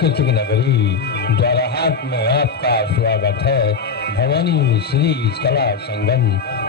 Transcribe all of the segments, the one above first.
सांस्कृतिक नगरी द्वाराहाट में आपका स्वागत है। भवानी श्री कला संगम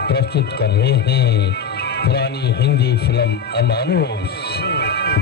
प्रस्तुत कर रहे हैं पुरानी हिंदी फिल्म अमानुष।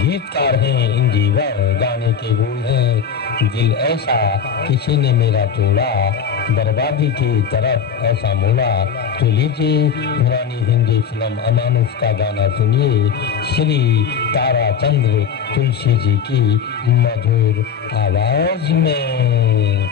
गीतकार हैं इंजीवर, गाने के बोल हैं दिल ऐसा किसी ने मेरा तोड़ा, बर्बादी की तरफ ऐसा मोड़ा। तो लीजिए पुरानी हिंदी फिल्म अमानुष का गाना सुनिए श्री ताराचंद्र तुलसी जी की मधुर आवाज में।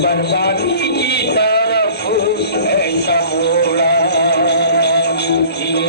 बर्बादी की तरफ ऐसा मोड़ा,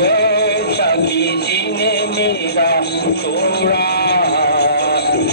ऐसा किसी ने मेरा तोड़ा।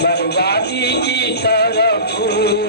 बर्बादी की तरफ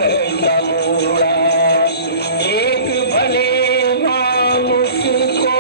ऐसा मोड़ा, एक भले मानुष को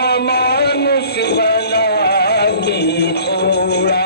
अमानुष बना के छोड़ा।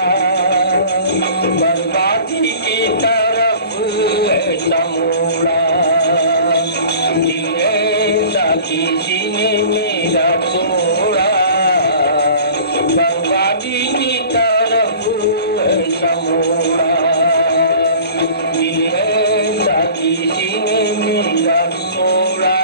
बर्बादी की तरफ ऐसा मोड़ा, ऐसा किसी ने मेरा तोड़ा। बर्बादी की तरफ ऐसा मोड़ा, ऐसा किसी ने मेरा तोड़ा।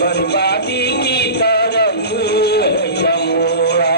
बर्बादी की तरफ ऐसा मोड़ा।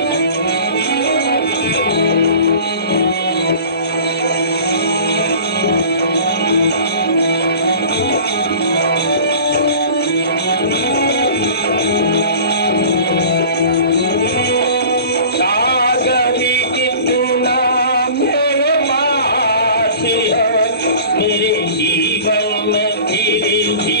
मेरे जीवन में तेरी भी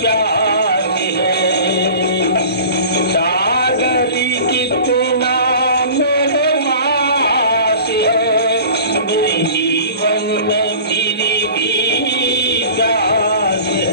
प्यार है। सागर कितना मेरे पास है, मेरे जीवन में तेरी भी प्यार है।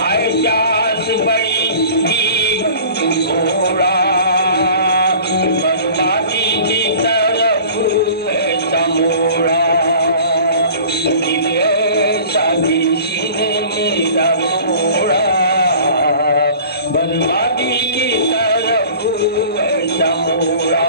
आए प्यास बड़ी जीवन थोड़ा, बर्बादी की तरफ ऐसा मोड़ा। ऐसा किसी ने मेरा तोड़ा। बर्बादी की तरफ ऐसा मोड़ा,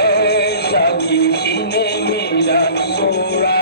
ऐसा किसी ने मेरा तोड़ा।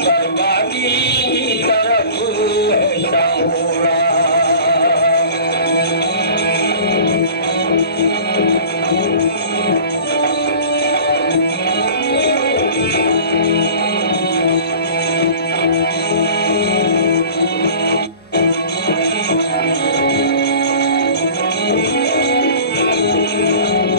बर्बादी की तरफ ऐसा मोड़ा।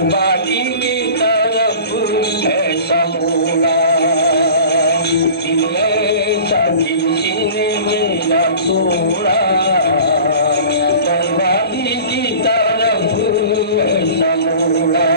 बर्बादी की तरफ ऐसा मोड़ा ऐसा किसी ने मेरा तोड़ा बर्बादी की तरफ ऐसा मोड़ा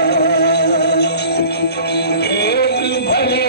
एक भले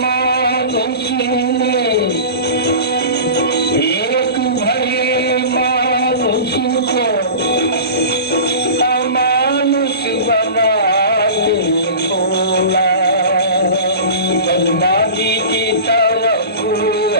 मानुष ने एक भले मानुष को अमानुष बना के छोड़ा बर्बादी की तरफ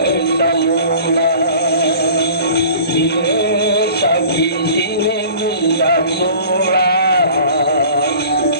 ऐसा मोड़ा ऐसा किसी ने मेरा तोड़ा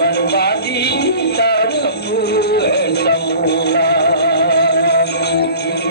बर्बादी की तरफ ऐसा मोड़ा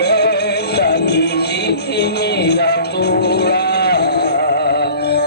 ऐसा किसी ने मेरा तोड़ा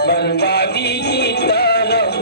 बर्बादी की तरफ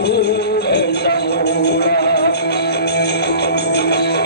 ऐसा मोड़ा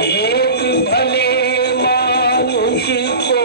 एक भले मानुष को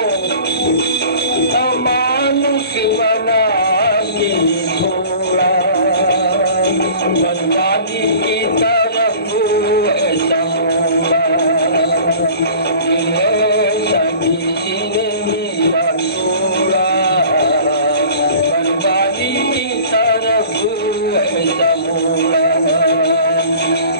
अमानुष बना के छोड़ा बर्बादी की तरफ